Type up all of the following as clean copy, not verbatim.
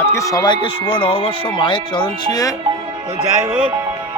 আজকে সবাইকে শুভ নববর্ষ মায়ের চরণ ছুঁয়ে। তো যাই হোক,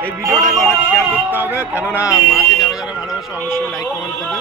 এই ভিডিওটাকে অনেক শেয়ার করতে হবে, কেননা মাকে যারা যারা ভালোবাসে অবশ্যই লাইক কমেন্ট করবে।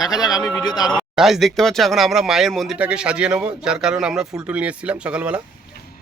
দেখা যাক, আমি ভিডিওতে আরো গাইস দেখতে পাচ্ছি এখন আমরা মায়ের মন্দিরটাকে সাজিয়ে নেবো, যার কারণে আমরা ফুল টুল নিয়ে এসেছিলাম সকালবেলা।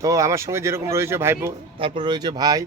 তো আমার সঙ্গে যেরকম রয়েছে ভাইপো, তারপর রয়েছে ভাই,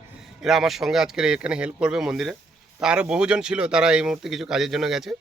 এরা আমার সঙ্গে আজকে এখানে হেল্প করবে মন্দিরে। তো আরও বহুজন ছিল, তারা এই মুহূর্তে কিছু কাজের জন্য গেছে।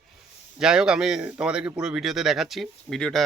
যাই হোক, আমি তোমাদেরকে পুরো ভিডিওতে দেখাচ্ছি, ভিডিওটা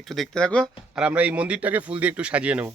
একটু দেখতে থাকো। আর আমরা এই মন্দিরটাকে ফুল দিয়ে একটু সাজিয়ে নেবো।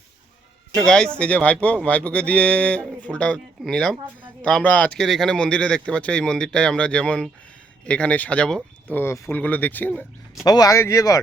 তো গাইস, এই যে ভাইপোকে দিয়ে ফুলটা নিলাম। তো আমরা আজকের এখানে মন্দিরে দেখতে পাচ্ছি, এই মন্দিরটাই আমরা যেমন এখানে সাজাবো। তো ফুলগুলো দেখছি বাবু, আগে গিয়ে কর,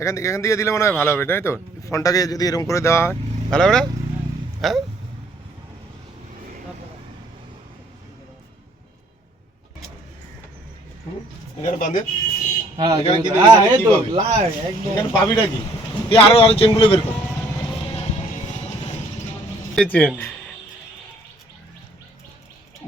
এখান থেকে দিলে মনে হয় ভালো হবে, তাই তো? ফোনটাকে যদি এরকম করে দেওয়া হয় ভালো হবে না? হ্যাঁ, এখানে বাঁধে, এখানে পাবিটা কি? তুই আরো চেনগুলো বের কর। চেন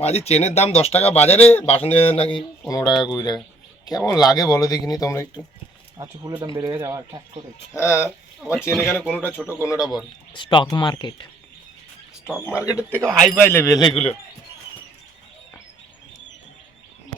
মাঝি, চেনের দাম 10 টাকা বাজারে, বাসন্তী নাকি 15 টাকা 20 টাকা। কেমন লাগে বলো দেখিনি তোমরা একটু? আচ্ছা, ফুলের দাম বেড়ে গেছে আবার ঠ্যাক করে। হ্যাঁ, আবার চেন এখানে কোনোটা ছোট কোনোটা বড়। স্টক মার্কেটের থেকে হাই ফাই লেভেল এগুলো।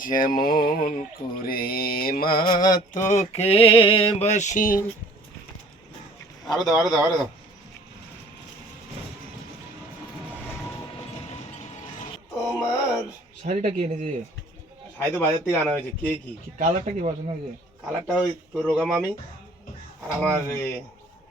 যেমন করে মা তোকে বাসি। আরো দাও। তোমার শাড়িটা কি এনেছে? শাড়ি তো বাজার থেকে আনা হয়েছে। কে কি কালারটা কি পছন্দ হয়েছে? কালারটা ওই তোর রোগা মামি আর আমার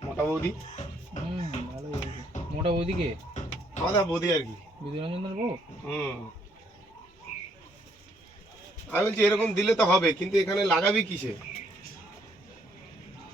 মোটা বৌদি। ভালো হয়েছে। মোটা বৌদিকে? আমাদের বৌদি আর কি, বিদ্যুরঞ্জনের বউ। আমি বলছি এরকম দিলে তো হবে, কিন্তু এখানে লাগাবি কিসে?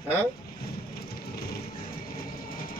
হ্যাঁ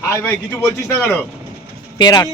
হাই ভাই, কিছু বলছিস না কেন? পেরাক।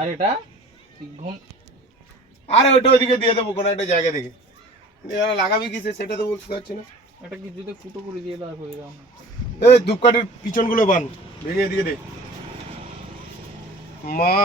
আর এটা আরে ওইটা ওইদিকে দিয়ে দেবো কোনো একটা জায়গা থেকে, কিন্তু এখানে লাগাবি কিসে সেটা তো বলতে পারছি না। এটা কি যদি ফুটো করে দিয়ে দাও হয়ে যাও। এই ধূপকাঠির পিছনগুলো বান, ভেঙে দিয়ে দে। মা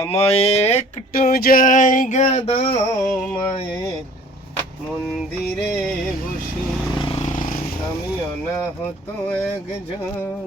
আমায় একটু জায়গা দাও, মায়ের মন্দিরে বসি, আমি অনাহত একজন,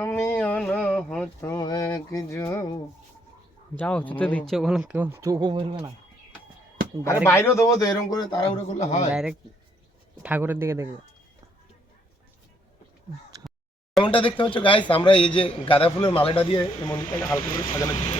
আমি অনাহত একজন। যাও চুতে দিচ্ছে বলো, কেউ চোখও বলবে না। আরে বাইরেও দেবো তো, এরকম করে তাড়াহুড়ো করলে হয়? ডাইরেক্ট ঠাকুরের দিকে দেখবে। যেমনটা দেখতে পাচ্ছ গাইস, আমরা এই যে গাঁদা ফুলের মালাটা দিয়ে এই মন্দিরটাকে হালকা করে সাজানো হচ্ছে।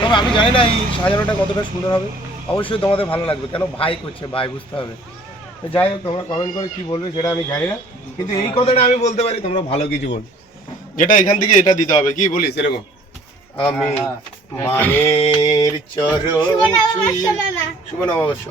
তবে আমি জানি না এই সাজানোটা কতটা সুন্দর হবে, অবশ্যই তোমাদের ভালো লাগবে, কেন ভাই করছে, ভাই বুঝতে হবে। তো যাই হোক, তোমরা কমেন্ট করে কি বলবে সেটা আমি জানি না, কিন্তু এই কথাটা আমি বলতে পারি, তোমরা ভালো কিছু বল, যেটা এখান থেকে এটা দিতে হবে। কি বলিস এরকম? আমি মায়ের চরণ ছুঁয়ে। শুভ নববর্ষ।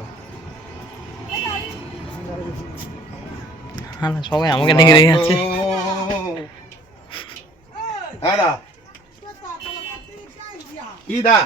হ্যাঁ, সবাই আমাকে দেখে রেখে আছে। হ্যাঁ দা, কি দা,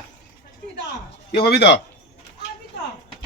কি হবি তো?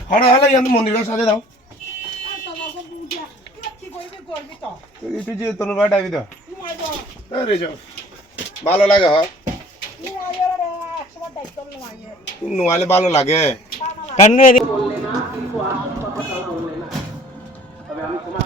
হলে হলে মন্দিরটা সাজে দাও। তুই যে তোর বাড়ি ডাবি তো ভালো লাগে। হ নোয়ালে ভালো লাগে।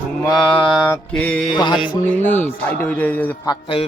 তোমাকে 5 মিনিট সাইডে ওই যে ফাঁকটায়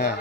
হ্যাঁ।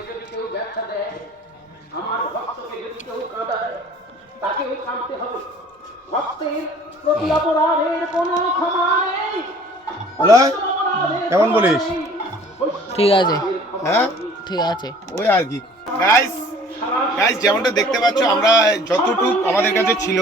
হ্যালো, কেমন বলিস? ঠিক আছে, হ্যাঁ ঠিক আছে। ওই আর কি গাইস, যেমনটা দেখতে পাচ্ছ, আমরা যতটুকু আমাদের কাছে ছিল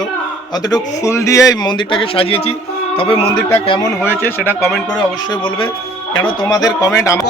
ততটুকু ফুল দিয়ে এই মন্দিরটাকে সাজিয়েছি। তবে মন্দিরটা কেমন হয়েছে সেটা কমেন্ট করে অবশ্যই বলবে, কেন তোমাদের কমেন্ট আমার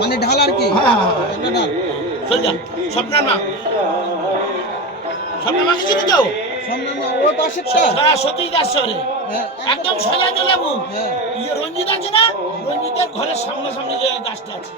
মানে ঢাল আর কি। স্বপ্নার মা কি চিনি তো? সতীশ দাস শহরে একদম সোজা চলে যাবো। রঞ্জিত আছে না, রঞ্জিতের ঘরের সামনাসামনি যে গাছটা আছে,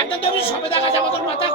একদম তুমি সবে দেখা যাবে, তোর মাথা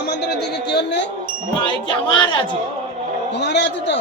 আমাদের দিকে কেউ নেই। মা এটি আমার আছে, তোমার আছে তো?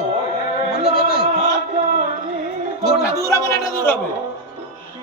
ওটা দূর হবে না, এটা দূর হবে।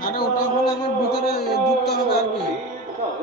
আরে ওটা হলো আমার ভিতরে ঢুকতে হবে আর কি।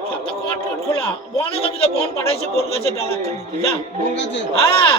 সব তো কট কট খোলা বনে গেছে তো বন পাঠাইছে বল গেছে ডাল একটা দিতে যা বল গেছে হ্যাঁ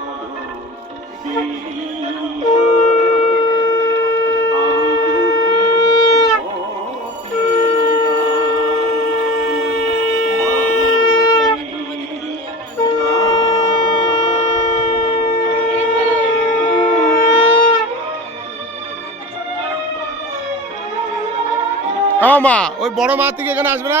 মা ওই বড় মা থেকে এখানে আসবে না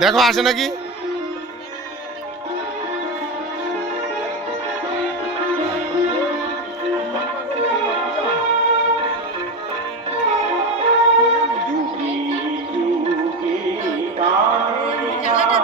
দেখো আসে নাকি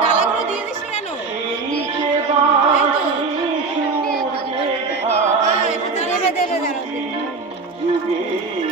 ডালাগুলো দিয়ে দিস কেন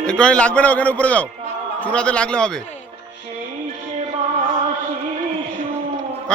একটুখানি লাগবে না ওখানে উপরে যাও চূড়াতে লাগলে হবে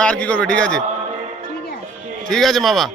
আর কি করবে ঠিক আছে ঠিক আছে মামা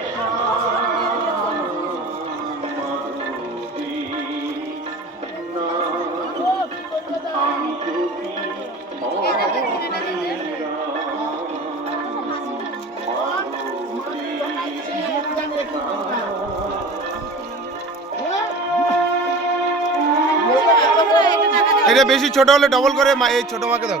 এটা বেশি ছোট হলে ডবল করে এই ছোট মাকে দাও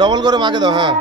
ডবল করে মাকে দাও হ্যাঁ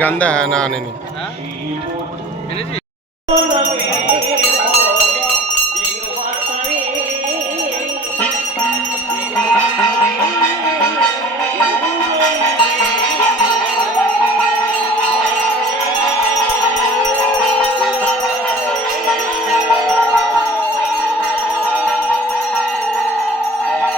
गंदा है ना आने नहीं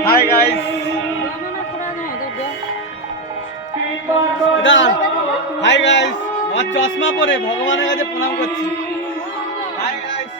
हाय गाइस हाय गाइस আমার চশমা পরে ভগবানের কাছে প্রণাম করছি হাই গাইস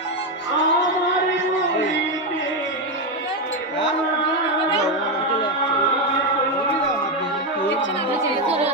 দেখছেন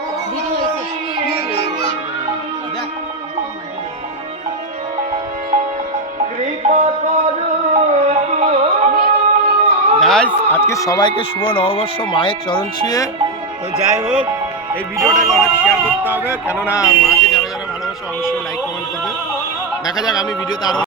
গাইস আজকে সবাইকে শুভ নববর্ষ মায়ের চরণ ছুঁয়ে। তো যাই হোক এই ভিডিওটাকে অনেক শেয়ার করতে হবে, কেননা মাকে যারা যারা ভালোবাসে অবশ্যই লাইক কমেন্ট করবে। দেখা যাক আমি ভিডিওতে আরো